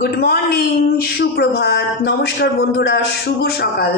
Good morning, সুপ্রভাত, নমস্কার বন্ধুরা, শুভ সকাল।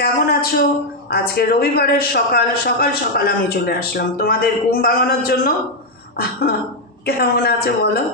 কেমন আছো? আজকে রবিবারের সকাল সকাল সকাল আমি চলে আসলাম তোমাদের ঘুম ভাঙানোর জন্য। কেমন আছো বলো?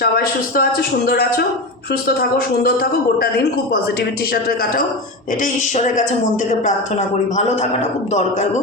সবাই সুস্থ আছো, সুন্দর আছো? সুস্থ থাকো, সুন্দর থাকো, গোটা দিন খুব পজিটিভিটির সাথে কাটাও, এটাই ঈশ্বরের কাছে মন থেকে প্রার্থনা করি। ভালো থাকাটা খুব দরকার গো,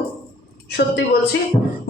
সত্যি বলছি।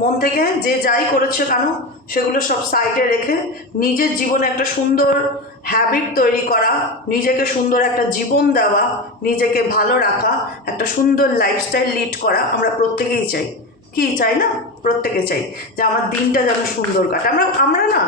মন থেকে যে যাই করেছে কেন সেগুলো সব সাইডে রেখে নিজের জীবনে একটা সুন্দর হ্যাবিট তৈরি করা, নিজেকে সুন্দর একটা জীবন দেওয়া, নিজেকে ভালো রাখা, একটা সুন্দর লাইফস্টাইল লিড করা আমরা প্রত্যেকেই চাই। কি চাই না? প্রত্যেকে চাই যে আমার দিনটা যেন সুন্দর কাটে। আমরা আমরা না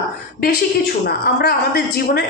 বেশি কিছু না, আমরা আমাদের জীবনের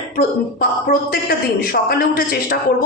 প্রত্যেকটা দিন সকালে উঠে চেষ্টা করব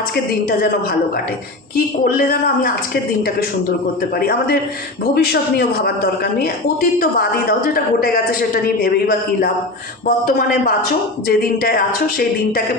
আজকের দিনটা যেন ভালো কাটে। কি করলে যেন আমি আজকের দিনটাকে সুন্দর করতে পারি। আমাদের ভবিষ্যৎ নিয়েও ভাবার দরকার নেই, অতীত তো বাদই দাও, যেটা ঘটে গেছে সেটা নিয়ে ভেবেই বা কী লাভ। বর্তমানে বাঁচো, যে দিনটায় আছো সেই দিনটাকে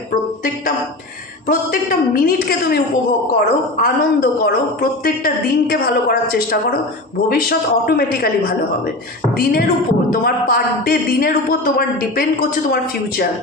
প্রত্যেকটা মিনিটকে তুমি উপভোগ করো, আনন্দ করো, প্রত্যেকটা দিনকে ভালো করার চেষ্টা করো। ভবিষ্যৎ অটোমেটিক্যালি ভালো হবে। দিনের উপর তোমার পার ডে, দিনের উপর তোমার ডিপেন্ড করছে তোমার ফিউচার।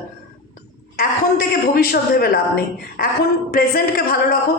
এখন থেকে ভবিষ্যৎ ভেবে লাভ নেই, এখন প্রেজেন্টকে ভালো রাখো।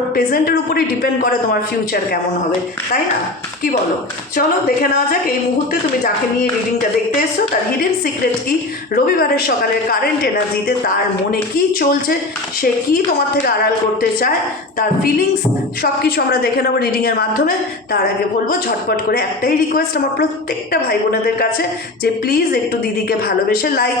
প্রেজেন্টের উপরই ডিপেন্ড করে তোমার ফিউচার কেমন হবে, তাই না? কি বলো? চলো দেখে নেওয়া যাক এই মুহূর্তে তুমি যাকে নিয়ে রিডিংটা দেখতে এসছো তার হিডেন সিক্রেট কি, রবিবারের সকালের কারেন্ট এনার্জিতে তার মনে কি চলছে, সে কি তোমার থেকে আড়াল করতে চায়, তার ফিলিংস সব কিছু আমরা দেখে নেবো রিডিংয়ের মাধ্যমে। তার আগে বলবো ঝটপট করে একটাই রিকোয়েস্ট আমার প্রত্যেকটা ভাই বোনেদের কাছে, যে প্লিজ একটু দিদিকে ভালোবেসে লাইক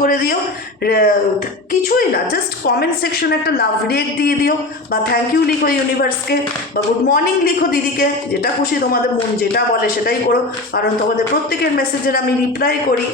করে দিও। কিছুই না, জাস্ট কমেন্ট সেকশনে একটা লাভ রিয়েক্ট দিয়ে দিও, বা থ্যাংক ইউ লিখো ইউনিভার্সকে, বা গুড মর্নিং লিখো দিদিকে, যেটা খুশি তোমাদের মন যেটা বলে সেটাই করো। কারণ তোমাদের প্রত্যেকের মেসেজের আমি রিপ্লাই করি,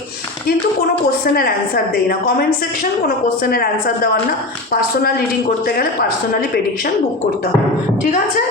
কিন্তু কোনো কোশ্চেনের অ্যান্সার দেই না। কমেন্ট সেকশন কোনো কোশ্চেনের অ্যান্সার দেওয়ার না। পার্সোনাল রিডিং করতে গেলে পার্সোনালি প্রেডিকশন বুক করতে হবে, ঠিক আছে?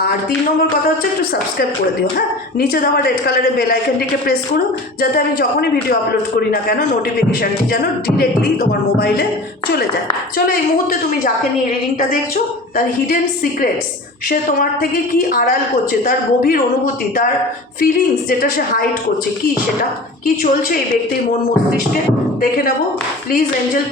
আর 3 নম্বর কথা হচ্ছে একটু সাবস্ক্রাইব করে দিও। হ্যাঁ, নিচে দেওয়া রেড কালারের বেল আইকনটিকে প্রেস করো, যাতে আমি যখনই ভিডিও আপলোড করি না কেন নোটিফিকেশানটি যেন ডিরেক্টলি তোমার মোবাইলে চলে যায়। চলো এই মুহূর্তে তুমি যাকে নিয়ে রিডিংটা দেখছো তার হিডেন সিক্রেটস, সে তোমার থেকে কি আড়াল করছে, তার গভীর অনুভূতি, তার ফিলিংস যেটা সে হাইড করছে, কি সেটা কি চলছে এই ব্যক্তির মন মস্তিষ্কে, দেখে নেবো। Please Angel,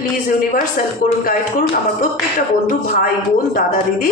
please universe help করুন, গাইড করুন আমার প্রত্যেকটা বন্ধু, ভাই বোন, দাদা দিদি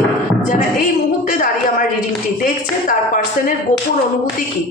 যারা এই মুহূর্তে দাঁড়িয়ে আমার রিডিংটি দেখছে, তার পার্সনের গোপন অনুভূতি কি,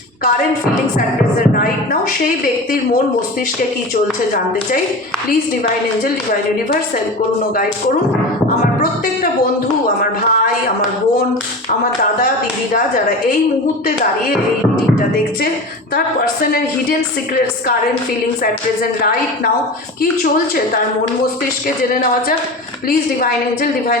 current feelings at present right now, সেই ব্যক্তির মন মস্তিষ্কে কি চলছে জানতে চাই। Please divine angel, divine universe help করুন ও গাইড করুন আমার প্রত্যেকটা বন্ধু, আমার ভাই, আমার বোন, আমার দাদা দিদিরা যারা এই মুহূর্তে দাঁড়িয়ে এই রিডিংটা দেখছে, তার পার্সনের hidden secrets, current feelings at present right now কি চলছে তার মন মস্তিষ্কে জেনে নেওয়া যাক। Please divine angel, divine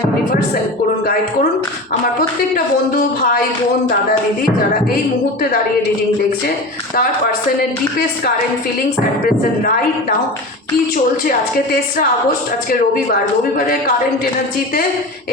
universe help করুন, গাইড করুন আমার প্রত্যেকটা বন্ধু, ভাই বোন, দাদা দিদি যারা এই মুহূর্তে দাঁড়িয়ে রিডিং দেখছে, তার পার্সনের deepest current feelings at present right now কি চলছে। আজকে 3রা আগস্ট, আজকে রবিবার, রবিবারের কারেন্ট এনার্জিতে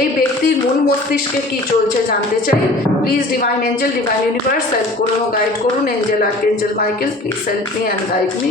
এই ব্যক্তির মন মস্তিষ্কে কি চলছে জানতে চাই। Please divine angel, divine universe help করুন ও গাইড করুন। Angel archangel Michael please help me and guide me.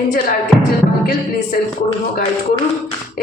Angel archangel Michael please help করুন ও গাইড করুন।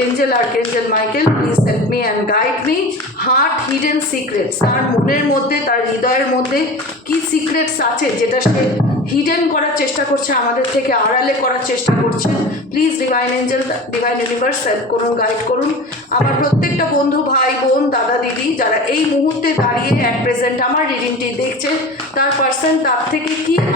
Angel archangel Michael please help me and guide me. Heart hidden secrets, তার মনের মধ্যে, তার হৃদয়ের মধ্যে কি সিক্রেটস আছে যেটা সে হিডেন করার চেষ্টা করছে, আমাদের থেকে আড়ালে করার চেষ্টা করছে। Please divine angel, divine universe help করুন, গাইড করুন আমার প্রত্যেকটা বন্ধু, ভাই বোন, দাদা দিদি যারা এই মুহূর্তে দাঁড়িয়ে অ্যাট প্রেজেন্ট আমার রিডিংটি দেখছে, তার পার্সন তার থেকে কি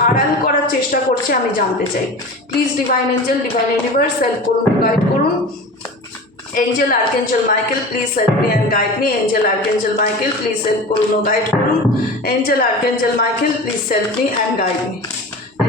আড়াল করার চেষ্টা করছে আমি জানতে চাই। Please divine angel, divine universe help করুন, গাইড করুন। Angel archangel Michael please help me and guide me. Angel archangel Michael please help করুন ও গাইড করুন। Angel archangel Michael please help me and guide me.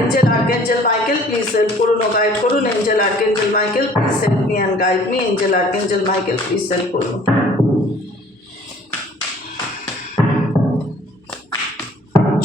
Angel archangel Michael please help করুন ও guide করুন। Angel archangel Michael please help me and guide me. Angel archangel Michael please help করুন।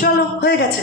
চলো হয়ে গেছে,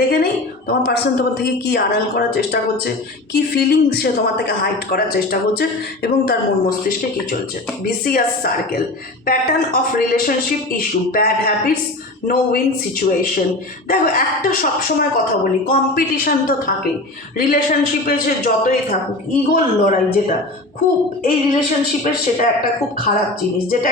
দেখে নেই তোমার পার্সন তোমার থেকে কি আড়াল করার চেষ্টা করছে, কি ফিলিংস সে তোমার থেকে হাইড করার চেষ্টা করছে, এবং তার মন মস্তিষ্কে কী চলছে। Vicious circle, pattern of relationship issue, bad habits, no win situation. দেখো একটা সবসময় কথা বলি, কম্পিটিশান তো থাকেই রিলেশনশিপে, সে যতই থাকুক, ইগোর লড়াই যেটা খুব এই রিলেশনশিপের, সেটা একটা খুব খারাপ জিনিস, যেটা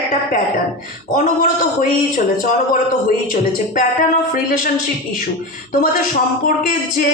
একটা প্যাটার্ন অনবরত হয়েই চলেছে, অনবরত হয়েই চলেছে। প্যাটার্ন অফ রিলেশনশিপ ইস্যু, তোমাদের সম্পর্কের যে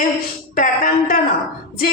প্যাটার্নটা না, যে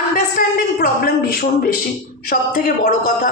আন্ডারস্ট্যান্ডিং প্রবলেম ভীষণ বেশি, সব থেকে বড় কথা।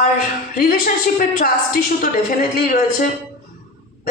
আর রিলেশনশিপে ট্রাস্ট ইস্যু তো ডেফিনেটলি রয়েছে।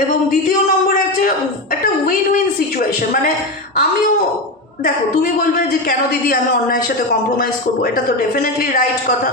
এবং দ্বিতীয় নম্বর একটা উইন উইন সিচুয়েশন, মানে আমিও দেখো, তুমি বলবে যে কেন দিদি আমি অন্যায়ের সাথে কম্প্রোমাইজ করবো, এটা তো ডেফিনেটলি রাইট কথা।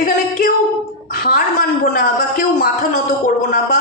এখানে কেউ হার মানবো না বা কেউ মাথা নত করবো না, বা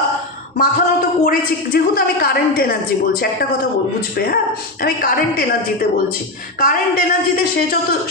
মাথা নত করেছি যেহেতু আমি কারেন্ট এনার্জি বলছি, একটা কথা বুঝবে, হ্যাঁ, আমি কারেন্ট এনার্জিতে বলছি। কারেন্ট এনার্জিতে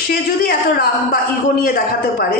সে যদি এত রাগ বা ইগো নিয়ে দেখাতে পারে,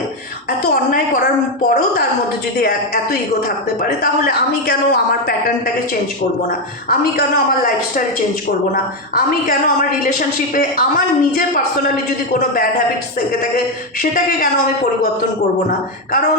এত অন্যায় করার পরেও তার মধ্যে যদি এত ইগো থাকতে পারে, তাহলে আমি কেন আমার প্যাটার্নটাকে চেঞ্জ করব না? আমি কেন আমার লাইফস্টাইল চেঞ্জ করব না? আমি কেন আমার রিলেশনশিপে আমার নিজের পার্সোনালি যদি কোনো ব্যাড হ্যাবিটস থেকে থাকে, সেটাকে কেন আমি পরিবর্তন করব না? কারণ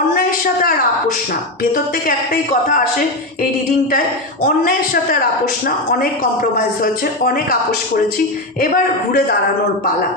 অন্যায়ের সাথে আর আপোষ না। ভেতর থেকে একটাই কথা আসে এই রিডিংটায়, অন্যায়ের সাথে আর আপোষ না। অনেক কম্প্রোমাইজ হয়েছে, অনেক আপোষ করেছি, এবার ঘুরে দাঁড়ানোর পালা,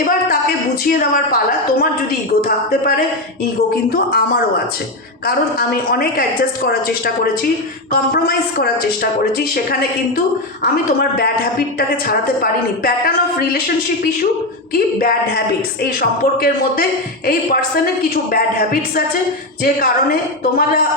এবার তাকে বুঝিয়ে দেওয়ার পালা। তোমার যদি ইগো থাকতে পারে, ইগো কিন্তু আমারও আছে, কারণ আমি অনেক অ্যাডজাস্ট করার চেষ্টা করেছি, কম্প্রোমাইজ করার চেষ্টা করেছি, সেখানে কিন্তু আমি তোমার ব্যাড হ্যাবিটটাকে ছাড়াতে পারিনি। প্যাটার্ন অফ রিলেশনশিপ ইস্যু কি? Bad habits. এই সম্পর্কের মধ্যে এই পার্সনের কিছু ব্যাড হ্যাবিটস আছে, যে কারণে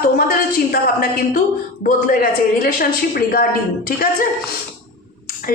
তোমাদের চিন্তাভাবনা কিন্তু বদলে গেছে রিলেশনশিপ রিগার্ডিং, ঠিক আছে?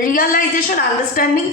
রিয়ালাইজেশন, আন্ডারস্ট্যান্ডিং,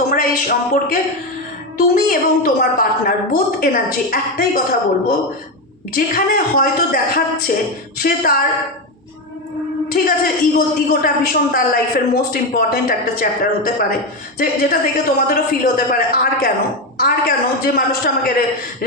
তোমরা এই সম্পর্কে তুমি এবং তোমার পার্টনার বোথ এনার্জি, একটাই কথা বলবো, যেখানে হয়তো দেখাচ্ছে সে তার, ঠিক আছে, ইগোটা ভীষণ তার লাইফের মোস্ট ইম্পর্ট্যান্ট একটা চ্যাপ্টার হতে পারে, যেটা দেখে তোমাদেরও ফিল হতে পারে আর কেন যে মানুষটা আমাকে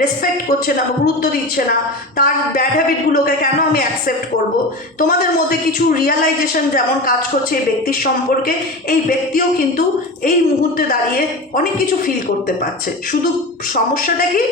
রেসপেক্ট করছে না বা গুরুত্ব দিচ্ছে না, তার ব্যাড হ্যাবিটগুলোকে কেন আমি অ্যাকসেপ্ট করব। তোমাদের মধ্যে কিছু রিয়ালাইজেশন যেমন কাজ করছে এই ব্যক্তির সম্পর্কে, এই ব্যক্তিও কিন্তু এই মুহূর্তে দাঁড়িয়ে অনেক কিছু ফিল করতে পারছে। শুধু সমস্যাটা কি?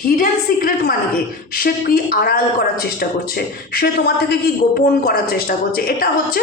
হিডেন সিক্রেট মানে কি? সে কি আড়াল করার চেষ্টা করছে, সে তোমার থেকে কি গোপন করার চেষ্টা করছে। এটা হচ্ছে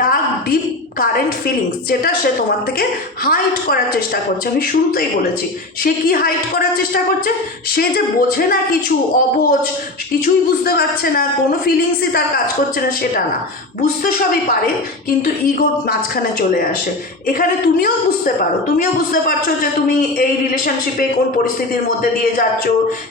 ডার্ক ডিপ কারেন্ট ফিলিংস, যেটা সে তোমার থেকে হাইড করার চেষ্টা করছে। আমি শুরুতেই বলেছি, সে কি হাইড করার চেষ্টা করছে? সে যে বোঝে না কিছু, অবোঝ, কিছুই বুঝতে পারছে না, কোনো ফিলিংসই তার কাজ করছে না, সেটা না, বুঝতে সবই পারে, কিন্তু ইগো মাঝখানে চলে আসে। এখানে তুমিও বুঝতে পারছো যে তুমি এই রিলেশনশিপে কোন পরিস্থিতির মধ্যে দিয়ে যাচ্ছ,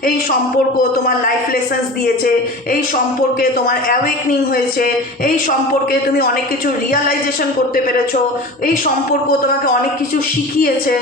এই সম্পর্ক তোমার লাইফ লেসন্স দিয়েছে, এই সম্পর্কে তোমার অ্যাওয়েকনিং হয়েছে, এই সম্পর্কে তুমি অনেক কিছু রিয়ালাইজেশন করতে পেরেছো, এই সম্পর্ক তোমাকে অনেক কিছু শিখিয়েছে,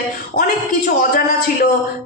অনেক কিছু অজানা ছিল,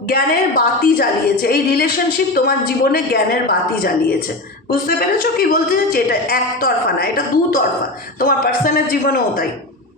জ্ঞানের বাতি জ্বালিয়েছে। এই রিলেশনশিপ তোমার জীবনে জ্ঞানের বাতি জ্বালিয়েছে। বুঝতে পেরেছো কি বলতে চাইছি? এটা একতরফা না, এটা দুতরফা। তোমার পার্সনের জীবনেও তাই,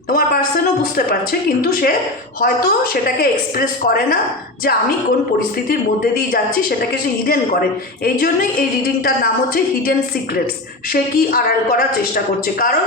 তোমার পার্সনও বুঝতে পারছে, কিন্তু সে হয়তো সেটাকে এক্সপ্রেস করে না যে আমি কোন পরিস্থিতির মধ্যে দিয়ে যাচ্ছি, সেটাকে সে হিডেন করে। এই জন্যই এই রিডিংটার নাম হচ্ছে হিডেন সিক্রেটস। সে কি আড়াল করার চেষ্টা করছে, কারণ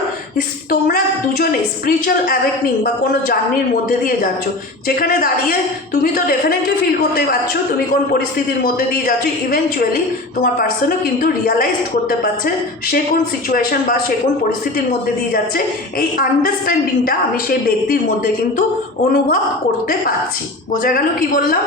তোমরা দুজনে স্পিরিচুয়াল অ্যাওয়েকনিং বা কোনো জার্নির মধ্যে দিয়ে যাচ্ছ, যেখানে দাঁড়িয়ে তুমি তো ডেফিনেটলি ফিল করতে পারছো তুমি কোন পরিস্থিতির মধ্যে দিয়ে যাচ্ছ। ইভেনচুয়ালি তোমার পার্সনও কিন্তু রিয়ালাইজ করতে পারছে সে কোন সিচুয়েশন বা সে কোন পরিস্থিতির মধ্যে দিয়ে যাচ্ছে। এই আন্ডারস্ট্যান্ডিংটা আমি সেই ব্যক্তির মধ্যে কিন্তু অনুভব করতে পারছি। বোঝা গেল কি বললাম?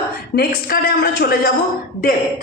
নেক্সট কার্ডে আমরা চলে যাব ডেপথ।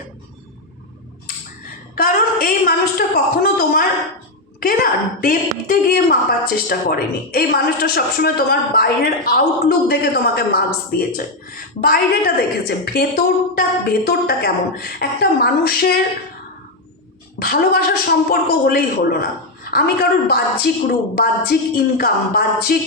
কারণ এই মানুষটা কখনো তোমারকে না ডেপথে গিয়ে মাপার চেষ্টা করেনি। এই মানুষটা সবসময় তোমার বাইরের আউটলুক দেখে তোমাকে মার্কস দিয়েছে, বাইরেটা দেখেছে, ভেতরটা কেমন। একটা মানুষের ভালোবাসার সম্পর্ক হলেই হলো না। আমি কারোর বাহ্যিক রূপ, বাহ্যিক ইনকাম, বাহ্যিক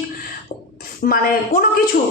মানে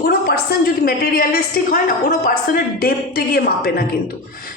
কোনো পার্সন যদি মেটেরিয়ালিস্টিক হয় না, কোনো পার্সনের ডেপথে গিয়ে মাপে না, কিন্তু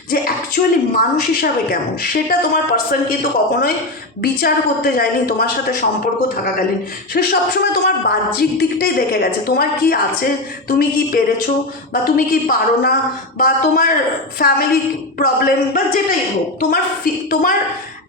যে অ্যাকচুয়ালি মানুষ হিসাবে কেমন সেটা তোমার পার্সন কিন্তু কখনোই বিচার করতে যায়নি তোমার সাথে সম্পর্ক থাকাকালীন। সে সবসময় তোমার বাহ্যিক দিকটাই দেখে গেছে, তোমার কি আছে, তুমি কি পেরেছো বা তুমি কি পারো না, বা তোমার ফ্যামিলি প্রবলেম বা যেটাই হোক, তোমার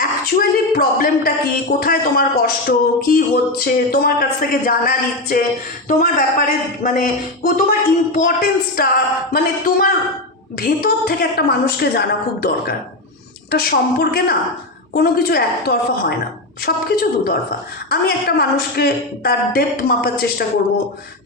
অ্যাকচুয়ালি প্রবলেমটা কি, কোথায় তোমার কষ্ট, কি হচ্ছে, তোমার কাছ থেকে জানার ইচ্ছে, তোমার ব্যাপারে মানে তোমার ইম্পর্টেন্সটা, মানে তোমার ভেতর থেকে একটা মানুষকে জানা খুব দরকার। একটা সম্পর্কে না কোনো কিছু একতরফা হয় না, সব কিছু দুতরফা। আমি একটা মানুষকে তার ডেপথ মাপার চেষ্টা করব,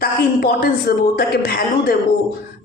তাকে ইম্পর্টেন্স দেবো, তাকে ভ্যালু দেবো,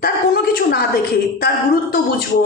তার কোনো কিছু না দেখে তার গুরুত্ব বুঝবো,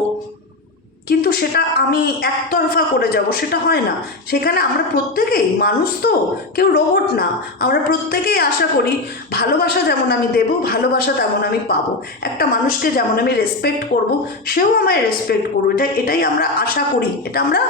কিন্তু সেটা আমি একতরফা করে যাব, সেটা হয় না। সেখানে আমরা প্রত্যেকেই মানুষ, তো কেউ রোবট না। আমরা প্রত্যেকেই আশা করি ভালোবাসা যেমন আমি দেব, ভালোবাসা তেমন আমি পাবো। একটা মানুষকে যেমন আমি রেসপেক্ট করব, সেও আমায় রেসপেক্ট করবে। এটাই আমরা আশা করি, এটা আমরা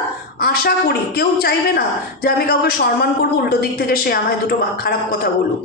আশা করি। কেউ চাইবে না যে আমি কাউকে সম্মান করবো, উল্টো দিক থেকে সে আমায় দুটো খারাপ কথা বলুক,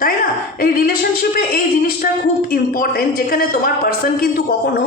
তাই না? এই রিলেশনশিপে এই জিনিসটা খুব ইম্পর্টেন্ট, যেখানে তোমার পার্সন কিন্তু কখনো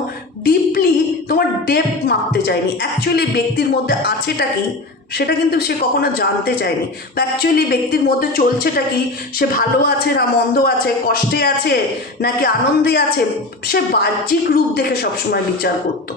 ডিপলি তোমার ডেপথ মাপতে চায়নি। অ্যাকচুয়ালি ব্যক্তির মধ্যে আছেটা কি সেটা কিন্তু সে কখনো জানতে চায়নি। বা অ্যাকচুয়ালি ব্যক্তির মধ্যে চলছেটা কি, সে ভালো আছে না মন্দ আছে, কষ্টে আছে নাকি আনন্দে আছে, সে বাহ্যিক রূপ দেখে সবসময় বিচার করতো।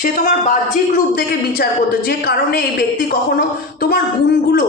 সে তোমার বাহ্যিক রূপ দেখে বিচার করতো, যে কারণে এই ব্যক্তি কখনো তোমার গুণগুলো,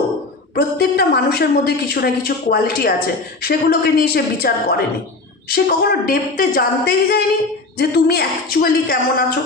প্রত্যেকটা মানুষের মধ্যে কিছু না কিছু কোয়ালিটি আছে, সেগুলোকে নিয়ে সে বিচার করেনি। সে কখনো ডেপথে জানতেই যায়নি যে তুমি অ্যাকচুয়ালি কেমন আছো,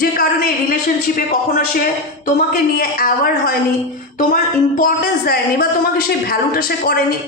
যে কারণে এই রিলেশনশিপে কখনো সে তোমাকে নিয়ে অ্যাওয়ার হয়নি, তোমার ইম্পর্টেন্স দেয়নি, বা তোমাকে সেই ভ্যালুটা সে করেনি,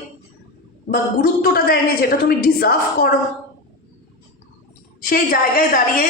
বা গুরুত্বটা দেয়নি যেটা তুমি ডিজার্ভ করো। সেই জায়গায় দাঁড়িয়ে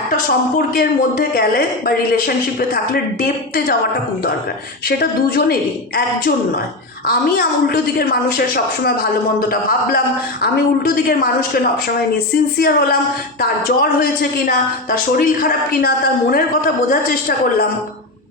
একটা সম্পর্কের মধ্যে গেলে বা রিলেশনশিপে থাকলে ডেপথে যাওয়াটা খুব দরকার। সেটা দুজনেরই, একজন নয়। আমি উল্টো দিকের মানুষের সবসময় ভালো মন্দটা ভাবলাম, আমি উল্টো দিকের মানুষকে সবসময় নিয়ে সিনসিয়ার হলাম, তার জ্বর হয়েছে কিনা, তার শরীর খারাপ কিনা, তার মনের কথা বোঝার চেষ্টা করলাম।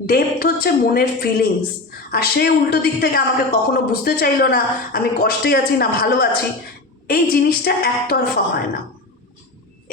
ডেপথ হচ্ছে মনের ফিলিংস। আর সে উল্টো দিক থেকে আমাকে কখনো বুঝতে চাইলো না আমি কষ্টে আছি না ভালো আছি। এই জিনিসটা একতরফা হয় না।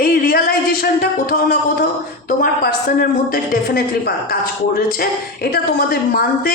এই রিয়ালাইজেশনটা কোথাও না কোথাও তোমার পার্সনের মধ্যে ডেফিনেটলি কাজ করেছে। এটা তোমাদের মানতে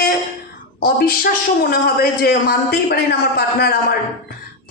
অবিশ্বাস্য মনে হবে যে মানতেই পারি না আমার পার্টনার আমার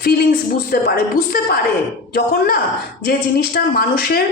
ফিলিংস বুঝতে পারে। যখন না যে জিনিসটা মানুষের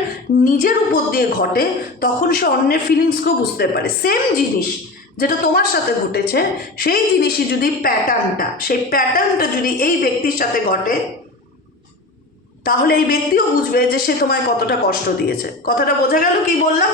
নিজের উপর দিয়ে ঘটে, তখন সে অন্যের ফিলিংসকেও বুঝতে পারে। সেম জিনিস যেটা তোমার সাথে ঘটেছে, সেই জিনিসই যদি সেই প্যাটার্নটা যদি এই ব্যক্তির সাথে ঘটে, তাহলে এই ব্যক্তিও বুঝবে যে সে তোমায় কতটা কষ্ট দিয়েছে। কথাটা বোঝা গেল কি বললাম?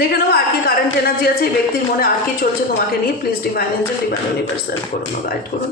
দেখে নেবো আর কি কারেন্ট এনার্জি আছে এই ব্যক্তির মনে, আর কি চলছে তোমাকে নিয়ে। Please divine angel, divine universe help করুন, গাইড করুন।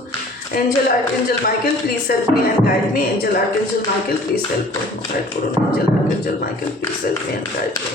Angel archangel Michael please help me and guide me. Angel archangel Michael please help করুন, গাইড করুন। Angel archangel Michael please help me and guide me.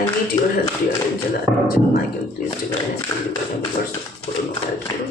I need your help, dear angel, archangel Michael, please divine angel, divine universe, করুন, guide করুন।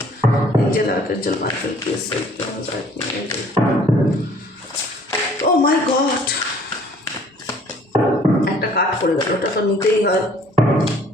Angel, archangel Michael, please help me, guide me, angel. Oh my God! একটা card পড়ে গেল, ওটা তো নিতেই হয়।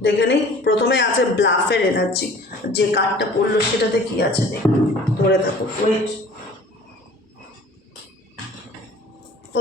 দেখে নেই, প্রথমে আছে ব্লাফের এনার্জি। যে কার্ডটা পড়লো সেটাতে কি আছে দেখি, ধরে থাকো। ওয়েট,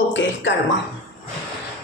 ওকে,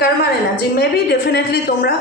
কার্মার এনার্জি। মেবি ডেফিনেটলি তোমরা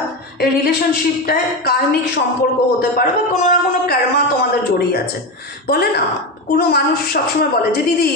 এই রিলেশনশিপটায় কার্মিক সম্পর্ক হতে পারো, বা কোনো না কোনো কার্মা তোমাদের জড়িয়ে আছে। বলে না, কোনো মানুষ সবসময় বলে যে দিদি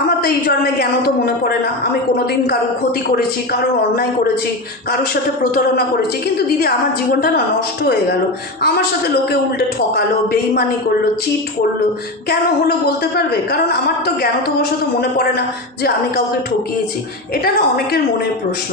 আমার তো এই জন্মে জ্ঞান তো মনে পড়ে না, আমি কোনোদিন কারোর ক্ষতি করেছি, কারোর অন্যায় করেছি, কারোর সাথে প্রতারণা করেছি, কিন্তু দিদি আমার জীবনটা না নষ্ট হয়ে গেল, আমার সাথে লোকে উল্টে ঠকালো, বেইমানি করলো, চিট করলো। কেন হলো বলতে পারবে? কারণ আমার তো জ্ঞানতবশত মনে পড়ে না যে আমি কাউকে ঠকিয়েছি। এটা না অনেকের মনের প্রশ্ন,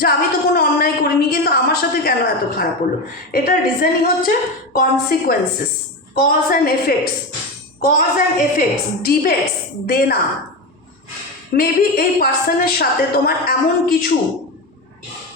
যে আমি তো কোনো অন্যায় করিনি, কিন্তু আমার সাথে কেন এত খারাপ হলো। এটার রিজনই হচ্ছে consequences, cause and effects debates দেনা। মেবি এই পার্সনের সাথে তোমার এমন কিছু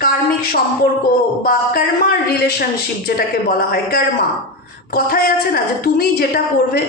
কার্মিক সম্পর্ক বা কর্মার রিলেশনশিপ, যেটাকে বলা হয় কর্মা। কথায় আছে না যে তুমি যেটা করবে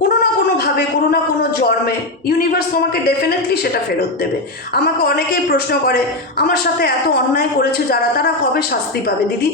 কোনো না কোনোভাবে, কোনো না কোনো জন্মে ইউনিভার্স তোমাকে ডেফিনেটলি সেটা ফেরত দেবে। আমাকে অনেকেই প্রশ্ন করে আমার সাথে এত অন্যায় করেছে যারা, তারা কবে শাস্তি পাবে দিদি?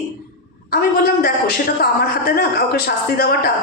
আমি বললাম দেখো, সেটা তো আমার হাতে না কাউকে শাস্তি দেওয়াটা,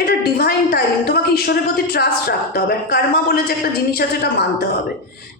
এটা ডিভাইন টাইমিং। তোমাকে ঈশ্বরের প্রতি ট্রাস্ট রাখতে হবে। কর্মা বলে যে একটা জিনিস আছে, এটা মানতে হবে।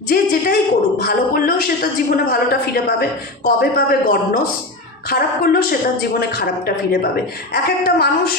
যে যেটাই করুক, ভালো করলেও সে তার জীবনে ভালোটা ফিরে পাবে, কবে পাবে গড নোস। খারাপ করলেও সে তার জীবনে খারাপটা ফিরে পাবে। এক একটা মানুষ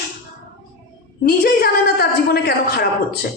নিজেই জানে না তার জীবনে কেন খারাপ হচ্ছে,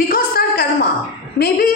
বিকজ তার কর্মা। মেবি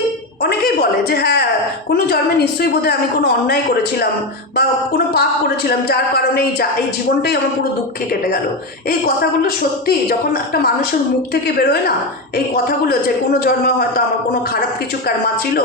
অনেকেই বলে যে হ্যাঁ, কোনো জন্মে নিশ্চয়ই বোধহয় আমি কোনো অন্যায় করেছিলাম বা কোনো পাপ করেছিলাম, যার কারণে এই জীবনটাই আমার পুরো দুঃখে কেটে গেল। এই কথাগুলো সত্যি যখন একটা মানুষের মুখ থেকে বেরোয় না, এই কথাগুলো, যে কোনো জন্মে হয়তো আমার কোনো খারাপ কিছু কর্মা ছিল,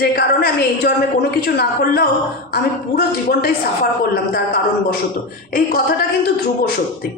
যে কারণে আমি এই জন্মে কোনো কিছু না করলেও আমি পুরো জীবনটাই সাফার করলাম তার কারণবশত, এই কথাটা কিন্তু ধ্রুব সত্যি।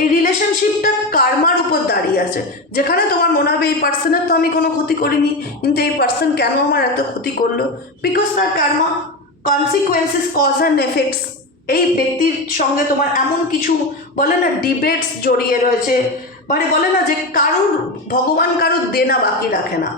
এই রিলেশনশিপটা কার্মার উপর দাঁড়িয়ে আছে, যেখানে তোমার মনে হবে এই পার্সনের তো আমি কোনো ক্ষতি করিনি, কিন্তু এই পার্সন কেন আমার এত ক্ষতি করলো, বিকজ তার Karma consequences, cause and effects, এই ব্যক্তির সঙ্গে তোমার এমন কিছু বলে না ডিবেটস জড়িয়ে রয়েছে, মানে বলে না যে কারুর ভগবান কারুর দেনা বাকি রাখে না।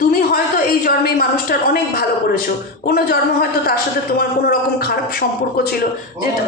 তুমি হয়তো এই জন্মে এই মানুষটার অনেক ভালো করেছো, কোনো জন্ম হয়তো তার সাথে তোমার কোনো রকম খারাপ সম্পর্ক ছিল, যেটা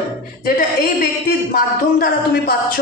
যেটা এই ব্যক্তির মাধ্যম দ্বারা তুমি পাচ্ছ।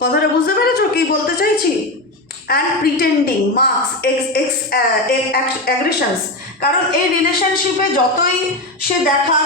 কথাটা বুঝতে পেরেছো কি বলতে চাইছি? অ্যান্ড প্রিটেন্ডিং মার্কস অ্যাগ্রেশনস, কারণ এই রিলেশনশিপে যতই সে দেখা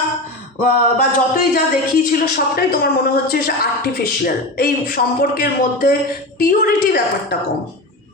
বা যতই যা দেখিয়েছিল সবটাই তোমার মনে হচ্ছে সে আর্টিফিশিয়াল। এই সম্পর্কের মধ্যে পিওরিটি ব্যাপারটা কম।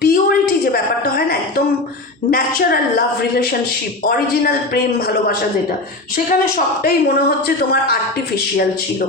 পিওরিটি যে ব্যাপারটা হয় না, একদম ন্যাচারাল লাভ রিলেশনশিপ, অরিজিনাল প্রেম ভালোবাসা যেটা, সেখানে সবটাই মনে হচ্ছে তোমার আর্টিফিশিয়াল ছিল।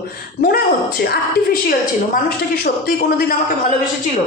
মনে হচ্ছে আর্টিফিশিয়াল ছিল। মানুষটা কি সত্যিই কোনো দিন আমাকে ভালোবেসেছিল,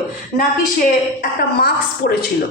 নাকি সে একটা মাস্ক পরেছিল,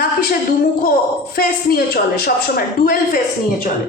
নাকি সে দুমুখো ফেস নিয়ে চলে, সবসময় ডুয়েল ফেস নিয়ে চলে,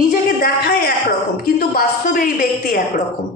নিজেকে দেখায় একরকম কিন্তু বাস্তবে এই ব্যক্তি একরকম।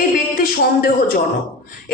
এই ব্যক্তি সন্দেহজনক।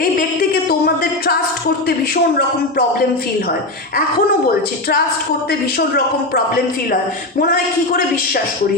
এই ব্যক্তিকে তোমাদের ট্রাস্ট করতে ভীষণ রকম প্রবলেম ফিল হয়। এখনও বলছি, ট্রাস্ট করতে ভীষণ রকম প্রবলেম ফিল হয়। মনে হয় কী করে বিশ্বাস করি।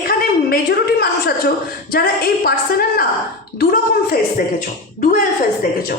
এখানে মেজরিটি মানুষ আছো যারা এই পার্সনের না দুরকম ফেস দেখেছো, ডুয়েল ফেস দেখেছো।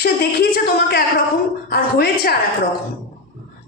সে দেখিয়েছে তোমাকে একরকম আর হয়েছে আর একরকম,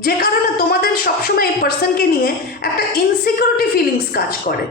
যে কারণে তোমাদের সবসময় এই পার্সনকে নিয়ে একটা ইনসিকিউরিটি ফিলিংস কাজ করে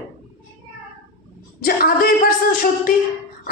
যে আদৌ এই পার্সন সত্যি,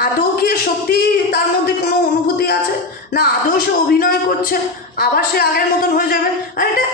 আদৌ কি সত্যি তার মধ্যে কোনো অনুভূতি আছে, না আদৌ সে অভিনয় করছে, আবার সে আগের মতন হয়ে যাবে। আর এটা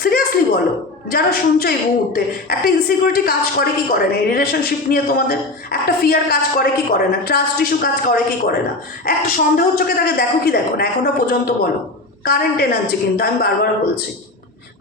সিরিয়াসলি বলো, যারা শুনছো এই মুহূর্তে, একটা ইনসিকিউরিটি কাজ করে কি করে না এই রিলেশনশিপ নিয়ে? তোমাদের একটা ফিয়ার কাজ করে কি করে না? ট্রাস্ট ইস্যু কাজ করে কি করে না? একটা সন্দেহ চোখে তাকে দেখো কি দেখো না? এখনও পর্যন্ত বলো। কারেন্ট এনার্জি কিন্তু আমি বারবার বলছি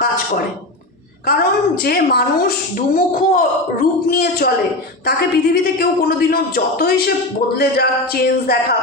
কাজ করে। কারণ যে মানুষ দুমুখ রূপ নিয়ে চলে তাকে পৃথিবীতে কেউ কোনোদিনও যতই সে বদলে যাক, চেঞ্জ দেখা,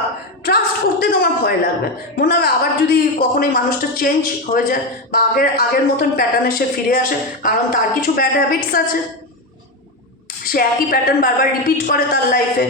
ট্রাস্ট করতে তোমার ভয় লাগবে। মনে হবে আবার যদি কখনো এই মানুষটা চেঞ্জ হয়ে যায় বা আগের মতন প্যাটার্নে সে ফিরে আসে, কারণ তার কিছু ব্যাড হ্যাবিটস আছে, সে একই প্যাটার্ন বারবার রিপিট করে তার লাইফে।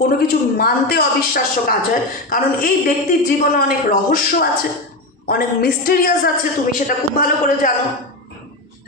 কোনো কিছু মানতে অবিশ্বাস্য কাজ হয়, কারণ এই ব্যক্তির জীবনে অনেক রহস্য আছে, অনেক মিস্টেরিয়াস আছে, তুমি সেটা খুব ভালো করে জানো,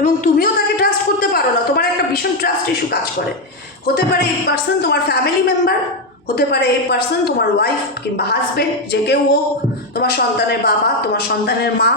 এবং তুমিও তাকে ট্রাস্ট করতে পারো না। তোমার একটা ভীষণ ট্রাস্ট ইস্যু কাজ করে। হতে পারে এই পার্সন তোমার ফ্যামিলি মেম্বার, হতে পারে এই পার্সন তোমার ওয়াইফ কিংবা হাজব্যান্ড, যে কেউ হোক, তোমার সন্তানের বাবা, তোমার সন্তানের মা,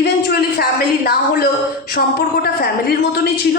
ইভেনচুয়ালি ফ্যামিলি না হলেও সম্পর্কটা ফ্যামিলির মতনই ছিল,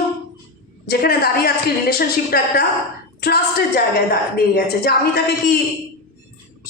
যেখানে দাঁড়িয়ে আজকে রিলেশনশিপটা একটা ট্রাস্টের জায়গায় দিয়ে গেছে, যে আমি তাকে কি,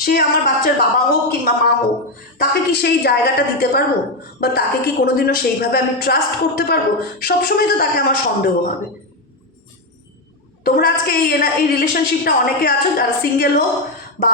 সে আমার বাচ্চার বাবা হোক কিংবা মা হোক, তাকে কি সেই জায়গাটা দিতে পারবো, বা তাকে কি কোনোদিনও সেইভাবে আমি ট্রাস্ট করতে পারবো? সবসময় তো তাকে আমার সন্দেহ হবে। তোমরা আজকে এই রিলেশনশিপটা অনেকে আছো যারা সিঙ্গেল হোক বা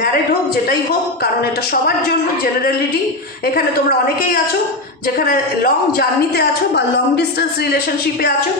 ম্যারিড হোক, যেটাই হোক, কারণ এটা সবার জন্য জেনারেলিটি। এখানে তোমরা অনেকেই আছো যেখানে লং জার্নিতে আছো বা লং ডিস্টেন্স রিলেশনশিপে আছো।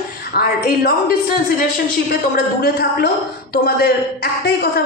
আর এই লং ডিস্টেন্স রিলেশনশিপে তোমরা দূরে থাকলেও তোমাদের একটাই কথা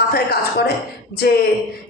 মাথায় কাজ করে, যে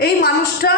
এই মানুষটা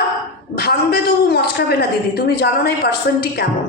ভাঙবে তবু মচকাবে না। দিদি তুমি জানো না এই পার্সনটি কেমন?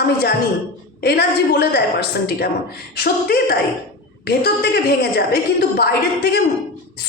আমি জানি, এনার্জি বলে দেয় পার্সনটি কেমন। সত্যিই তাই, ভেতর থেকে ভেঙে যাবে কিন্তু বাইরের থেকে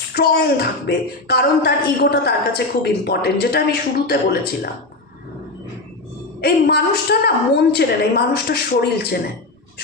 স্ট্রং থাকবে, কারণ তার ইগোটা তার কাছে খুব ইম্পর্টেন্ট, যেটা আমি শুরুতে বলেছিলাম। এই মানুষটা না মন চেনে না, এই মানুষটা শরীর চেনে।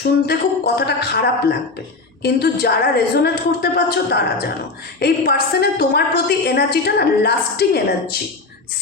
শুনতে খুব কথাটা খারাপ লাগবে, কিন্তু যারা রেজোনেট করতে পারছো তারা জানো। এই পার্সনের তোমার প্রতি এনার্জিটা না lasting energy,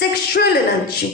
sexual energy.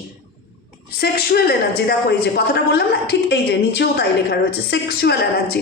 Sexual energy, দেখো এই যে কথাটা বললাম না, ঠিক এই যে নিচেও তাই লেখা রয়েছে, সেক্সুয়াল এনার্জি,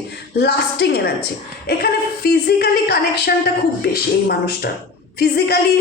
লাস্টিং এনার্জি। এখানে ফিজিক্যালি কানেকশানটা খুব বেশি, এই মানুষটার ফিজিক্যালি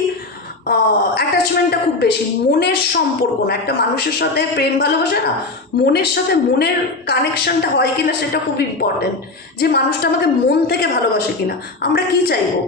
অ্যাটাচমেন্টটা খুব বেশি, মনের সম্পর্ক না। একটা মানুষের সাথে প্রেম ভালোবাসে না, মনের সাথে মনের কানেকশানটা হয় কিনা সেটা খুব ইম্পর্টেন্ট, যে মানুষটা আমাকে মন থেকে ভালোবাসে কিনা। আমরা কি চাইবো?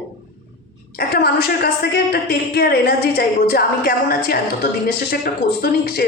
একটা মানুষের কাছ থেকে একটা টেক কেয়ার এনার্জি চাইবো, যে আমি কেমন আছি, অন্তত দিনের শেষে একটা খোঁজ তো নিক সে,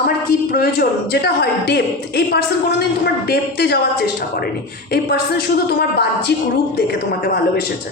আমার কি প্রয়োজন, যেটা হয় ডেপথ। এই পার্সন কোনোদিন তোমার ডেপথে যাওয়ার চেষ্টা করেনি। এই পার্সন শুধু তোমার বাহ্যিক রূপ দেখে তোমাকে ভালোবেসেছে।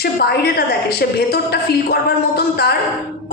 সে বাইরেটা দেখে, সে ভেতরটা ফিল করবার মতন তার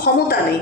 ক্ষমতা নেই।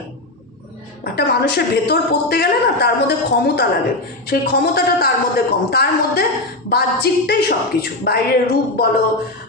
একটা মানুষের ভেতর পড়তে গেলে না তার মধ্যে ক্ষমতা লাগে, সেই ক্ষমতাটা তার মধ্যে কম। তার মধ্যে বাহ্যিকটাই সব কিছু, বাইরের রূপ বলো,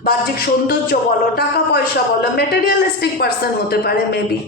বাহ্যিক সৌন্দর্য বলো, টাকা পয়সা বলো, ম্যাটেরিয়ালিস্টিক পার্সন হতে পারে মেবি,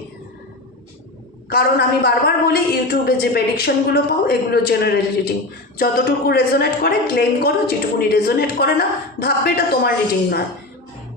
কারণ আমি বারবার বলি ইউটিউবে যে প্রেডিকশনগুলো পাও এগুলো জেনারেল রিডিং, যতটুকু রেজোনেট করে ক্লেম করো, যেটুকুনি রেজোনেট করে না ভাববে এটা তোমার রিডিং নয়,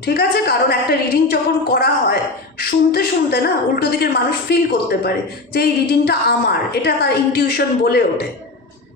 ঠিক আছে? কারণ একটা রিডিং যখন করা হয় শুনতে শুনতে না উল্টো দিকের মানুষ ফিল করতে পারে যে এই রিডিংটা আমার, এটা তার ইনটিউশন বলে ওঠে।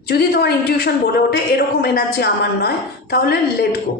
যদি তোমার ইনটিউশন বলে ওঠে এরকম এনার্জি আমার নয়, তাহলে লেট গো,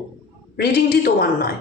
রিডিংটি তোমার নয়,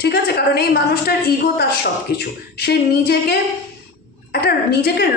ঠিক আছে? কারণ এই মানুষটার ইগো তার সব কিছু, সে নিজেকে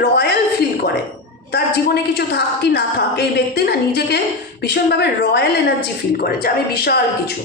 রয়্যাল ফিল করে, তার জীবনে কিছু থাক কি না থাক এই ব্যক্তি না নিজেকে ভীষণভাবে রয়্যাল এনার্জি ফিল করে যে আমি বিশাল কিছু,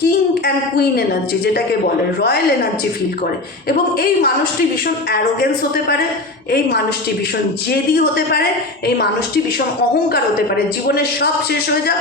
কিং অ্যান্ড কুইন এনার্জি যেটাকে বলে, রয়্যাল এনার্জি ফিল করে। এবং এই মানুষটি ভীষণ অ্যারোগেন্স হতে পারে, এই মানুষটি ভীষণ জেদি হতে পারে, এই মানুষটি ভীষণ অহংকার হতে পারে। জীবনের সব শেষ হয়ে যাক,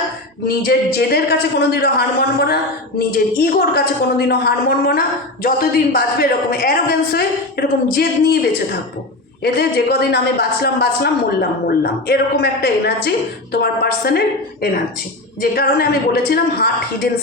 নিজের জেদের কাছে কোনোদিনও হার মানব না, নিজের ইগোর কাছে কোনোদিনও হার মানব না, যতদিন বাঁচবে এরকম অ্যারোগেন্স হয়ে এরকম জেদ নিয়ে বেঁচে থাকবো। এদের যে কদিন আমি বাঁচলাম মরলাম এরকম একটা এনার্জি তোমার পার্সনের এনার্জি, যে কারণে আমি বলেছিলাম হার্ট হিডেন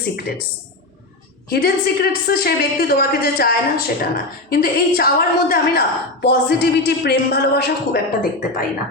সিক্রেটসে সেই ব্যক্তি তোমাকে যে চায় না সেটা না, কিন্তু এই চাওয়ার মধ্যে আমি না পজিটিভিটি, প্রেম ভালোবাসা খুব একটা দেখতে পাই না।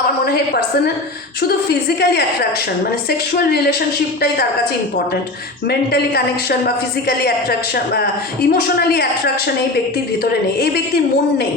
আমার মনে হয় পার্সনের শুধু ফিজিক্যালি অ্যাট্রাকশন মানে সেক্সুয়াল রিলেশনশিপটাই তার কাছে ইম্পর্ট্যান্ট, মেন্টালি কানেকশন বা ফিজিক্যালি অ্যাট্রাকশন বা ইমোশনালি অ্যাট্রাকশন এই ব্যক্তির ভিতরে নেই। এই ব্যক্তির মন নেই,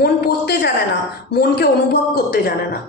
মন পড়তে জানে না, মনকে অনুভব করতে জানে না।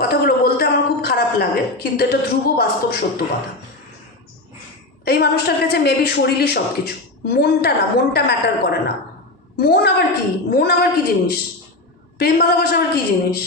কথাগুলো বলতে আমার খুব খারাপ লাগে, কিন্তু এটা ধ্রুব বাস্তব সত্য কথা। এই মানুষটার কাছে মেবি শরীরই সব কিছু, মনটা ম্যাটার করে না। মন আবার কি জিনিস? প্রেম ভালোবাসা আবার কী জিনিস?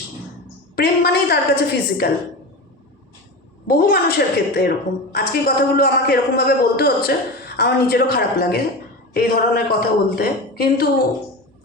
প্রেম মানেই তার কাছে ফিজিক্যাল। বহু মানুষের ক্ষেত্রে এরকম, আজকে এই কথাগুলো আমাকে এরকমভাবে বলতে হচ্ছে, আমার নিজেরও খারাপ লাগে এই ধরনের কথা বলতে, কিন্তু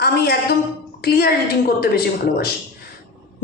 আমি একদম ক্লিয়ার রিডিং করতে বেশি ভালোবাসি,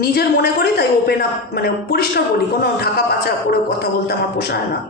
নিজের মনে করি তাই ওপেন আপ মানে পরিষ্কার বলি, কোনো ঢাকা পাচা করে কথা বলতে আমার পোষায় না।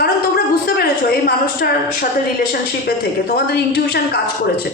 কারণ তোমরা বুঝতে পেরেছো এই মানুষটার সাথে রিলেশনশিপে থেকে তোমাদের ইনটিউশন কাজ করেছে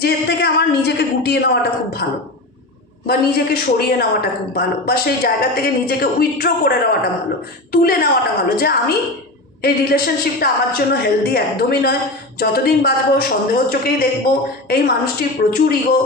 যে এর থেকে আমার নিজেকে গুটিয়ে নেওয়াটা খুব ভালো, বা নিজেকে সরিয়ে নেওয়াটা খুব ভালো, বা সেই জায়গা থেকে নিজেকে উইথড্র করে নেওয়াটা ভালো, তুলে নেওয়াটা ভালো, যে আমি এই রিলেশনশিপটা আমার জন্য হেলদি একদমই নয়, যতদিন বাঁচবো সন্দেহ চোখেই দেখবো। এই মানুষটির প্রচুর ইগো,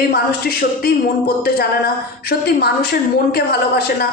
এই মানুষটির সত্যিই মন পড়তে জানে না, সত্যি মানুষের মনকে ভালোবাসে না,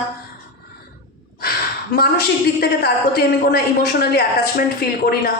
মানসিক দিক থেকে তার প্রতি আমি কোনো ইমোশনালি অ্যাটাচমেন্ট ফিল করি না।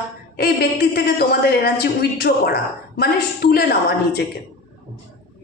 এই ব্যক্তির থেকে তোমাদের এনার্জি উইথড্র করা মানে তুলে নেওয়া নিজেকে,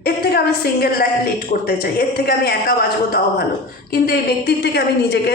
এর থেকে আমি সিঙ্গেল লাইফ লিড করতে চাই, এর থেকে আমি একা বাঁচবো তাও ভালো, কিন্তু এই ব্যক্তির থেকে আমি নিজেকে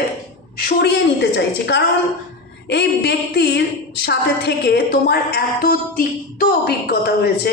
সরিয়ে নিতে চাইছি। কারণ এই ব্যক্তির সাথে থেকে তোমার এত তিক্ত অভিজ্ঞতা হয়েছে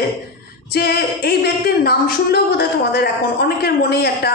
যে এই ব্যক্তির নাম শুনলেও বোধহয় তোমাদের এখন অনেকের মনেই একটা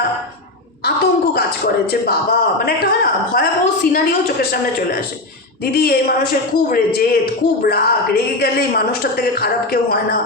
আতঙ্ক কাজ করে যে বাবা, মানে একটা হয় না ভয়াবহ সিনারিও চোখের সামনে চলে আসে। দিদি এই মানুষের খুব জেদ, খুব রাগ, রেগে গেলে এই মানুষটার থেকে খারাপ কেউ হয় না,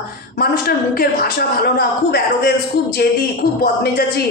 মানুষটার মুখের ভাষা ভালো না, খুব অ্যারোগেন্স, খুব জেদি, খুব বদমেজাজি,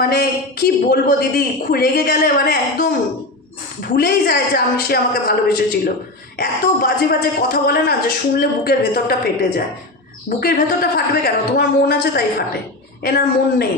মানে কি বলবো দিদি, খুব রেগে গেলে মানে একদম ভুলেই যায় যে সে আমাকে ভালোবেসেছিল। এত বাজে বাজে কথা বলে না যে শুনলে বুকের ভেতরটা ফেটে যায়। বুকের ভেতরটা ফাটবে কেন? তোমার মন আছে তাই ফাটে, এনার মন নেই,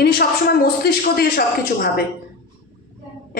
ইনি সবসময় মস্তিষ্ক দিয়ে সব কিছু ভাবে,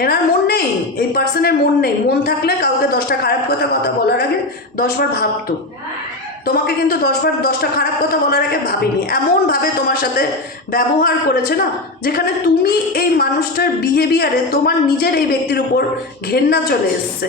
এনার মন নেই, এই পার্সনের মন নেই। মন থাকলে কাউকে 10টা খারাপ কথা বলার আগে 10বার ভাবতো। তোমাকে কিন্তু 10টা খারাপ কথা বলার আগে ভাবিনি, এমনভাবে তোমার সাথে ব্যবহার করেছে না যেখানে তুমি এই মানুষটার বিহেভিয়ারে তোমার নিজের এই ব্যক্তির উপর ঘেন্না চলে এসছে,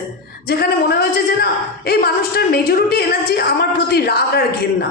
যেখানে মনে হয়েছে যে না এই মানুষটার মেজরিটি এনার্জি আমার প্রতি রাগ আর ঘেন্না।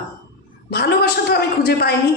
ভালোবাসা তো আমি খুঁজে পাইনি,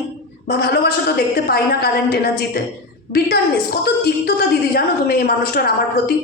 বা ভালোবাসা তো দেখতে পাই না কারেন্ট এনার্জিতে। বিটারনেস, কত তিক্ততা দিদি জানো তুমি এই মানুষটার আমার প্রতি,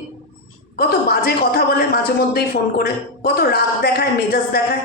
কত বাজে কথা বলে মাঝে মধ্যেই ফোন করে, কত রাগ দেখায়, মেজাজ দেখায়,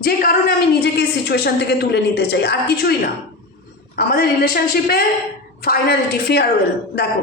যে কারণে আমি নিজেকে এই সিচুয়েশান থেকে তুলে নিতে চাই, আর কিছুই না। আমাদের রিলেশনশিপে ফাইনালিটি, ফেয়ারওয়েল। দেখো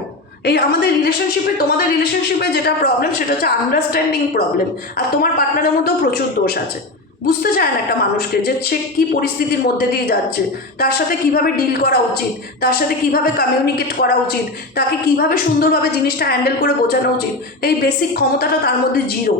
এই আমাদের রিলেশনশিপে, তোমাদের রিলেশনশিপে যেটা প্রবলেম সেটা হচ্ছে আন্ডারস্ট্যান্ডিং প্রবলেম, আর তোমার পার্টনারের মধ্যেও প্রচুর দোষ আছে। বুঝতে চায় না একটা মানুষকে যে সে কী পরিস্থিতির মধ্যে দিয়ে যাচ্ছে, তার সাথে কিভাবে ডিল করা উচিত, তার সাথে কিভাবে কমিউনিকেট করা উচিত, তাকে কিভাবে সুন্দরভাবে জিনিসটা হ্যান্ডেল করে বোঝানো উচিত, এই বেসিক ক্ষমতাটা তার মধ্যে জিরো।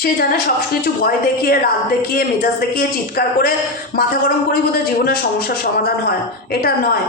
সে জানে সব কিছু ভয় দেখিয়ে, রাগ দেখিয়ে, মেজাজ দেখিয়ে, চিৎকার করে, মাথা গরম করেই বোধহয় জীবনের সমস্যার সমাধান হয়, এটা নয়।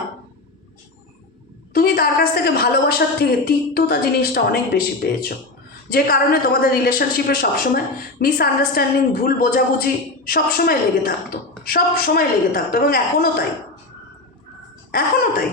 তুমি তার কাছ থেকে ভালোবাসার থেকে তিক্ততা জিনিসটা অনেক বেশি পেয়েছো। যে কারণে তোমাদের রিলেশনশিপে সবসময় মিসআন্ডারস্ট্যান্ডিং, ভুল বোঝাবুঝি সবসময় লেগে থাকতো, সব সময় লেগে থাকতো, এবং এখনও তাই, এখনও তাই।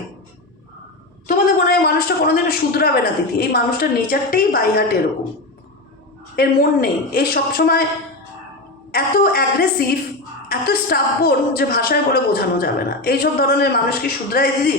তোমাদের মনে হয় মানুষটা কোনোদিনও শুধরাবে না দিদি, এই মানুষটার নেচারটাই বাইহাট এরকম, এর মন নেই, এই সবসময় এত অ্যাগ্রেসিভ, এত স্টাববর্ন যে ভাষায় বলে বোঝানো যাবে না। এইসব ধরনের মানুষ কি শুধরায় দিদি?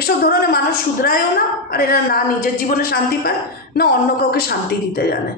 এসব ধরনের মানুষ শুধরায়ও না, আর এরা না নিজের জীবনে শান্তি পায়, না অন্য কাউকে শান্তি দিতে জানে।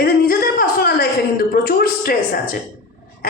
এদের নিজেদের পার্সোনাল লাইফে কিন্তু প্রচুর স্ট্রেস আছে।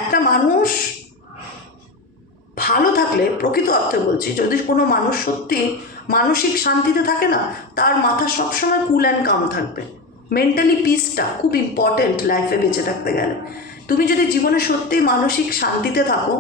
একটা মানুষ ভালো থাকলে, প্রকৃত অর্থে বলছি, যদি কোনো মানুষ সত্যি মানসিক শান্তিতে থাকে না, তার মাথা সবসময় কুল অ্যান্ড কাম থাকবে। মেন্টালি পিসটা খুব ইম্পর্টেন্ট লাইফে বেঁচে থাকতে গেলে। তুমি যদি জীবনে সত্যি মানসিক শান্তিতে থাকো,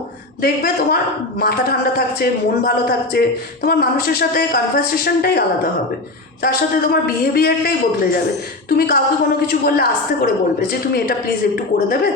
দেখবে তোমার মাথা ঠান্ডা থাকছে, মন ভালো থাকছে, তোমার মানুষের সাথে কনভারসেশনটাই আলাদা হবে, তার সাথে তোমার বিহেভিয়ারটাই বদলে যাবে। তুমি কাউকে কোনো কিছু বললে আস্তে করে বলবে যে তুমি এটা প্লিজ একটু করে দেবে।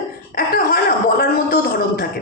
একটা হয় না, বলার মধ্যেও ধরন থাকে,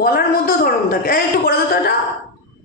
বলার মধ্যেও ধরন থাকে, একটু করে দেবে,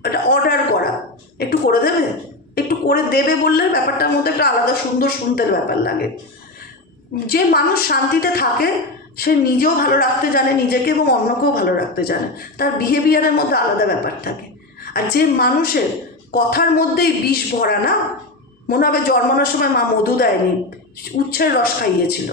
এটা অর্ডার করা, একটু করে দেবে, একটু করে দেবে বললে ব্যাপারটার মধ্যে একটা আলাদা সুন্দর শুনতে ব্যাপার লাগে। যে মানুষ শান্তিতে থাকে সে নিজেও ভালো রাখতে জানে নিজেকে, এবং অন্যকেও ভালো রাখতে জানে, তার বিহেভিয়ারের মধ্যে আলাদা ব্যাপার থাকে। আর যে মানুষের কথার মধ্যেই বিষ ভরা, না মনে হবে জন্মানোর সময় মা মধু দেয়নি, উচ্ছের রস খাইয়েছিল,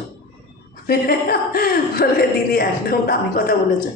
বলবে দিদি একদম দামি কথা বলেছে।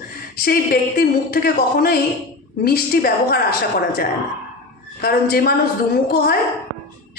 সেই ব্যক্তির মুখ থেকে কখনোই মিষ্টি ব্যবহার আশা করা যায় না, কারণ যে মানুষ দুমুখো হয়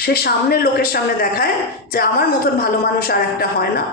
সে সামনের লোকের সামনে দেখায় যে আমার মতন ভালো মানুষ আর একটা হয় না।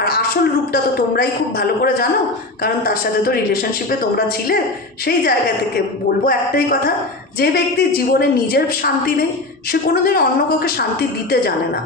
আর আসল রূপটা তো তোমরাই খুব ভালো করে জানো, কারণ তার সাথে তো রিলেশনশিপে তোমরা ছিলে। সেই জায়গা থেকে বলবো একটাই কথা, যে ব্যক্তির জীবনে নিজের শান্তি নেই সে কোনোদিন অন্য কাউকে শান্তি দিতে জানে না।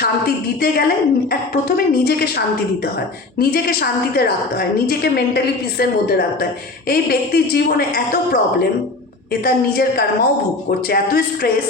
শান্তি দিতে গেলে প্রথমে নিজেকে শান্তি দিতে হয়, নিজেকে শান্তিতে রাখতে হয়, নিজেকে মেন্টালি পিসের মধ্যে রাখতে হয়। এই ব্যক্তির জীবনে এত প্রবলেম, এ তার নিজের কর্মাও ভোগ করছে, এত স্ট্রেস,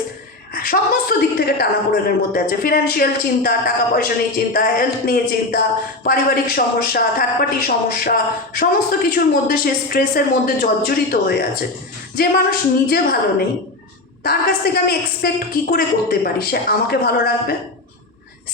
সমস্ত দিক থেকে টানাপোড়েনের মধ্যে আছে। ফিনান্সিয়াল চিন্তা, টাকা পয়সা নিয়ে চিন্তা, হেলথ নিয়ে চিন্তা, পারিবারিক সমস্যা, থার্ড পার্টি সমস্যা, সমস্ত কিছুর মধ্যে সে স্ট্রেসের মধ্যে জর্জরিত হয়ে আছে। যে মানুষ নিজে ভালো নেই তার কাছ থেকে আমি এক্সপেক্ট কী করে করতে পারি সে আমাকে ভালো রাখবে?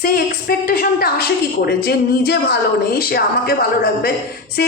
সেই এক্সপেকটেশনটা আসে কী করে? যে নিজে ভালো নেই সে আমাকে ভালো রাখবে, সেই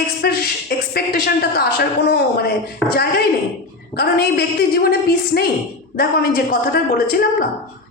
এক্সপেকটেশনটা তো আসার কোনো জায়গাই নেই, কারণ এই ব্যক্তির জীবনে পিস নেই। দেখো আমি যে কথাটা বলেছিলাম না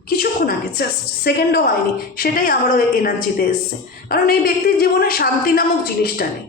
কিছুক্ষণ আগে, জাস্ট সেকেন্ডও হয়নি, সেটাই আমারও এনার্জিতে এসছে। কারণ এই ব্যক্তির জীবনে শান্তি নামক জিনিসটা নেই।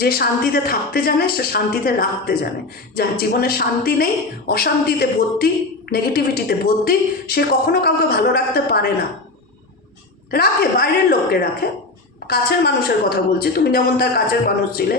যে শান্তিতে থাকতে জানে সে শান্তিতে রাখতে জানে। যার জীবনে শান্তি নেই, অশান্তিতে ভর্তি, নেগেটিভিটিতে ভর্তি, সে কখনো কাউকে ভালো রাখতে পারে না। রাখে, বাইরের লোককে রাখে, কাছের মানুষের কথা বলছি, তুমি যেমন তার কাছের মানুষ ছিলে,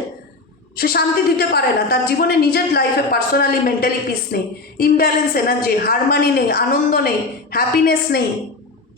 সে শান্তি দিতে পারে না। তার জীবনে নিজের লাইফে পার্সোনালি মেন্টালি পিস নেই, ইমব্যালেন্স এনার্জি, হারমানি নেই, আনন্দ নেই, হ্যাপিনেস নেই।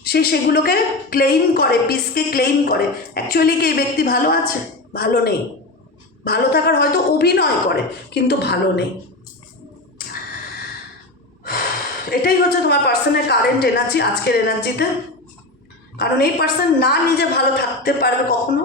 সে সেগুলোকে ক্লেইম করে, পিসকে ক্লেইম করে। অ্যাকচুয়ালি কি এই ব্যক্তি ভালো আছে? ভালো নেই। ভালো থাকার হয়তো অভিনয় করে, কিন্তু ভালো নেই। এটাই হচ্ছে তোমার পার্সনের কারেন্ট এনার্জি আজকের এনার্জিতে। কারণ এই পার্সন না নিজে ভালো থাকতে পারবে কখনো,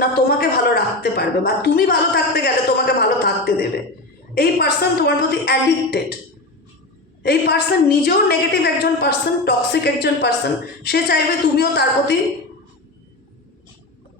না তোমাকে ভালো রাখতে পারবে, বা তুমি ভালো থাকতে গেলে তোমাকে ভালো থাকতে দেবে। এই পার্সন তোমার প্রতি অ্যাডিক্টেড। এই পার্সন নিজেও নেগেটিভ একজন পার্সন, টক্সিক একজন পার্সন। সে চাইবে তুমিও তার প্রতি,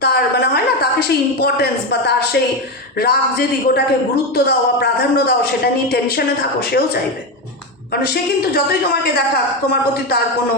তার হয় না, তাকে সেই ইম্পর্টেন্স বা তার সেই রাগ যে দিগটাকে গুরুত্ব দাও বা প্রাধান্য দাও, সেটা নিয়ে টেনশনে থাকো, সেও চাইবে। কারণ সে কিন্তু যতই তোমাকে দেখাক তোমার প্রতি তার কোনো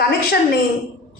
কানেকশন নেই,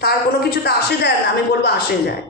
তার কোনো কিছুতে আসে যায় না। আমি বলবো আসে যায়।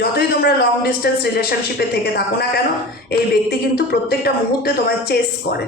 যতই তোমরা লং ডিস্টেন্স রিলেশনশিপে থেকে থাকো না কেন, এই ব্যক্তি কিন্তু প্রত্যেকটা মুহূর্তে তোমায় চেস করে।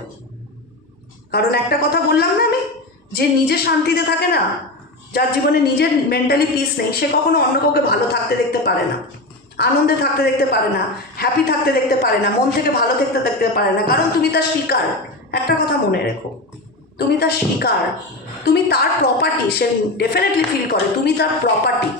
কারণ একটা কথা বললাম না আমি, যে নিজে শান্তিতে থাকে না, যার জীবনে নিজের মেন্টালি পিস নেই, সে কখনো অন্য কাউকে ভালো থাকতে দেখতে পারে না, আনন্দে থাকতে দেখতে পারে না, হ্যাপি থাকতে দেখতে পারে না, মন থেকে ভালো থাকতে দেখতে পারে না। কারণ তুমি তার শিকার। একটা কথা মনে রেখো, তুমি তার শিকার, তুমি তার প্রপার্টি। সে ডেফিনেটলি ফিল করে তুমি তার প্রপার্টি।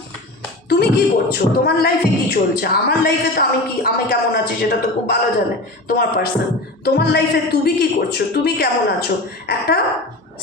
তুমি কি করছো, তোমার লাইফে কি চলছে, আমার লাইফে তো আমি কেমন আছি সেটা তো খুব ভালো জানে তোমার পার্সন। তোমার লাইফে তুমি কি করছো, তুমি কেমন আছো, একটা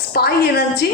স্পাই এনার্জি,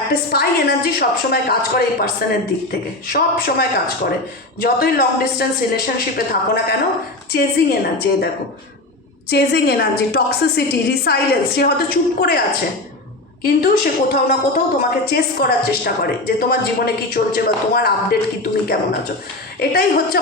একটা স্পাই এনার্জি সবসময় কাজ করে এই পার্সনের দিক থেকে, সব সময় কাজ করে। যতই লং ডিস্টেন্স রিলেশনশিপে থাকো না কেন, চেজিং এনার্জি, দেখো চেজিং এনার্জি, টক্সিসিটি, রিসাইলেন্স। সে হয়তো চুপ করে আছে, কিন্তু সে কোথাও না কোথাও তোমাকে চেস করার চেষ্টা করে যে তোমার জীবনে কি চলছে বা তোমার আপডেট কি, তুমি কেমন আছো। এটাই হচ্ছে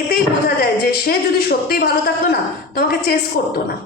এতেই বোঝা যায় যে সে যদি সত্যিই ভালো থাকতো না, তোমাকে চেস করতো না,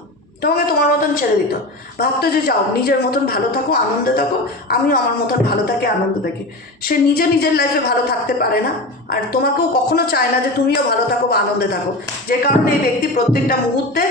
তোমাকে তোমার মতন ছেড়ে দিত, ভাবতো যে যাও নিজের মতন ভালো থাকো, আনন্দে থাকো, আমিও আমার মতন ভালো থাকি, আনন্দ থাকি। সে নিজের লাইফে ভালো থাকতে পারে না, আর তোমাকেও কখনো চায় না যে তুমিও ভালো থাকো বা আনন্দে থাকো। যে কারণে এই ব্যক্তি প্রত্যেকটা মুহূর্তে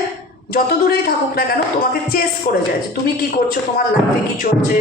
যত দূরেই থাকুক না কেন তোমাকে চেস করে যায় যে তুমি কি করছো, তোমার লাইফে কি চলছে।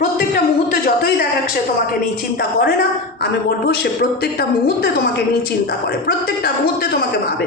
প্রত্যেকটা মুহূর্তে যতই দেখাক সে তোমাকে নিয়ে চিন্তা করে না, আমি বলবো সে প্রত্যেকটা মুহূর্তে তোমাকে নিয়ে চিন্তা করে, প্রত্যেকটা মুহূর্তে তোমাকে ভাবে,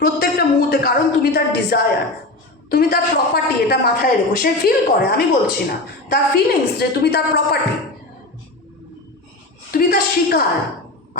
প্রত্যেকটা মুহূর্তে। কারণ তুমি তার ডিজায়ার, তুমি তার প্রপার্টি, এটা মাথায় রেখো। সে ফিল করে, আমি বলছি না, তার ফিলিংস যে তুমি তার প্রপার্টি, তুমি তার শিকার।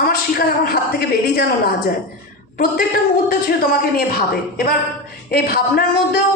আমার শিকার আমার হাত থেকে বেরিয়ে যেন না যায়। প্রত্যেকটা মুহূর্তে সে তোমাকে নিয়ে ভাবে। এবার এই ভাবনার মধ্যেও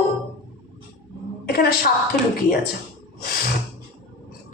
এখানে স্বার্থ লুকিয়ে আছে,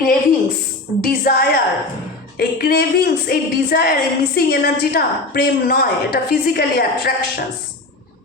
ক্রেভিংস, ডিজায়ার। এই ক্রেভিংস, এই ডিজায়ার, এই মিসিং এনার্জিটা প্রেম নয়, এটা ফিজিক্যালি অ্যাট্রাকশনস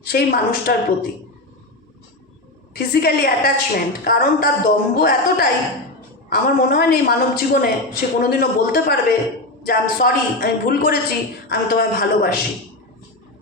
সেই মানুষটার প্রতি, ফিজিক্যালি অ্যাটাচমেন্ট। কারণ তার দম্ভ এতটাই, আমার মনে হয় না এই মানব জীবনে সে কোনোদিনও বলতে পারবে যে আমি সরি, আমি ভুল করেছি, আমি তোমায় ভালোবাসি।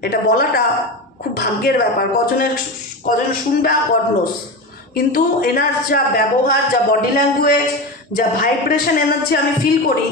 এটা বলাটা খুব ভাগ্যের ব্যাপার, কজন শুনবে গড নোস। কিন্তু এনার যা ব্যবহার, যা বডি ল্যাঙ্গুয়েজ, যা ভাইব্রেশন এনার্জি আমি ফিল করি,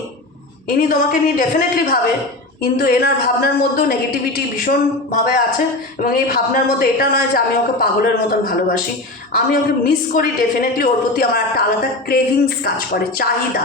ইনি তোমাকে নিয়ে ডেফিনেটলি ভাবে, কিন্তু এনার ভাবনার মধ্যেও নেগেটিভিটি ভীষণভাবে আছে। এবং এই ভাবনার মধ্যে এটা নয় যে আমি ওকে পাগলের মতন ভালোবাসি, আমি ওকে মিস করি, ডেফিনেটলি ওর প্রতি আমার একটা আলাদা ক্রেভিংস কাজ করে, চাহিদা।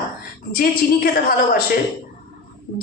যে চিনি খেতে ভালোবাসে,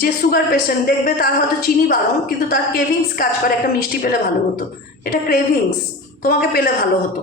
যে সুগার পেশেন্ট দেখবে তার হয়তো চিনি বারণ, কিন্তু তার ক্রেভিংস কাজ করে একটা মিষ্টি পেলে ভালো হতো। এটা ক্রেভিংস, তোমাকে পেলে ভালো হতো।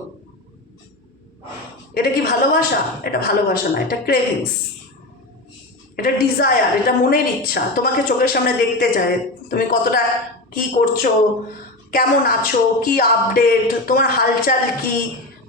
এটা কি ভালোবাসা? এটা ভালোবাসা না, এটা ক্রেভিংস, এটা ডিজায়ার, এটা মনের ইচ্ছা। তোমাকে চোখের সামনে দেখতে চায়, তুমি কতটা কি করছো, কেমন আছো, কি আপডেট, তোমার হালচাল কি।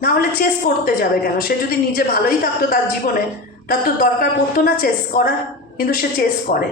না হলে চেস করতে যাবে কেন? সে যদি নিজে ভালোই থাকতো তার জীবনে, তার তো দরকার পড়তো না চেস করার। কিন্তু সে চেস করে,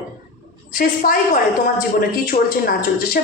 সে স্পাই করে তোমার জীবনে কি চলছে না চলছে। সে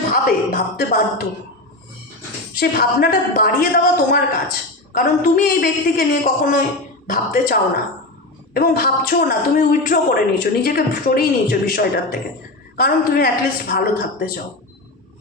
ভাবতে বাধ্য। সে ভাবনাটা বাড়িয়ে দেওয়া তোমার কাজ, কারণ তুমি এই ব্যক্তিকে নিয়ে কখনোই ভাবতে চাও না এবং ভাবছো না। তুমি উইথড্র করে নিয়েছো, নিজেকে সরিয়ে নিয়েছো বিষয়টার থেকে, কারণ তুমি অ্যাটলিস্ট ভালো থাকতে চাও।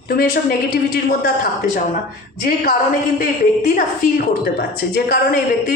তুমি এসব নেগেটিভিটির মধ্যে আর থাকতে চাও না। যে কারণে কিন্তু এই ব্যক্তি না ফিল করতে পারছে, যে কারণে এই ব্যক্তি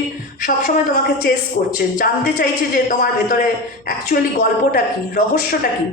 সবসময় তোমাকে চেস করছে, জানতে চাইছে যে তোমার ভেতরে অ্যাকচুয়ালি গল্পটা কী, রহস্যটা কী।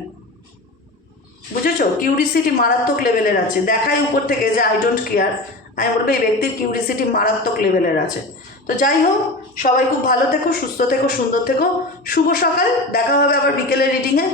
বুঝেছো? কিউরিসিটি মারাত্মক লেভেলের আছে। দেখাই উপর থেকে যে আই ডোন্ট কেয়ার, আমি বলবো এই ব্যক্তির কিউরিসিটি মারাত্মক লেভেলের আছে। তো যাই হোক, সবাই খুব ভালো থেকো, সুস্থ থেকো, সুন্দর থেকো। শুভ সকাল, দেখা হবে আবার বিকেলের রিডিংয়ে।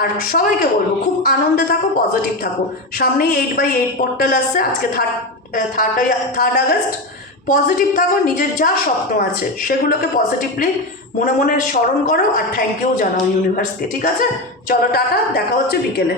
আর সবাইকে বলবো খুব আনন্দে থাকো, পজিটিভ থাকো। সামনেই 8/8 পোর্টাল আসছে, আজকে থার্ড আগস্ট। পজিটিভ থাকো, নিজের যা স্বপ্ন আছে সেগুলোকে পজিটিভলি মনে মনে স্মরণ করো, আর থ্যাংক ইউ জানাও ইউনিভার্সকে। ঠিক আছে? চলো টাটা, দেখা হচ্ছে বিকেলে।